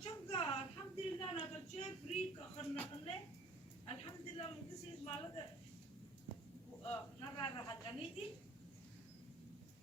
شجع الحمد لله أنا شايف ريكا خلنا الحمد لله من كسر مالك نرى راح كنيدي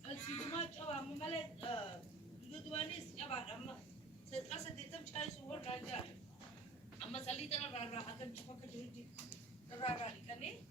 السيدمات أبا مملك يدوانيس أبا أما سيدكاسة ديتم شاي سوور راجع أما سالي تنا راح كن شفاك جوتي راح كني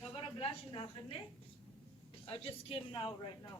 خبر بلاش ناخذني I just came now right now